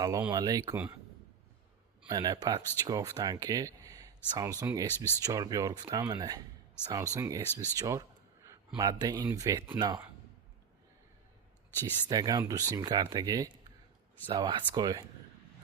سلام علیکم. من پس گفتن که سامسونگ S24 بیار. گفتم من سامسونگ S24 ماده این ویتنا چیستگان دو سیم کارتگی заводской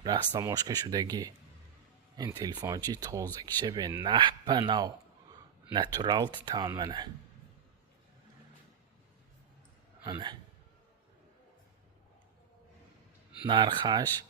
растаможка шудагӣ این телефончи тозагиша бе наҳпа нав натурал титан мана нархаш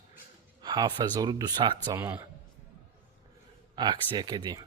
7200 сомон. аксия кардем.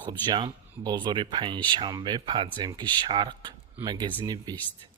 худжам бозори панҷшанбе подземки шарқ магазини 20.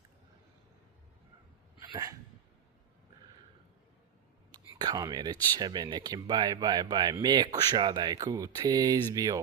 камера чиша бене ки бай мекушадай ку тез биё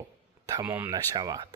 тамом нашавад.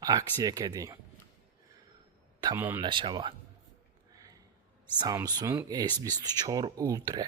аксия кардем тамом нашавад. Samsung S24 Ultra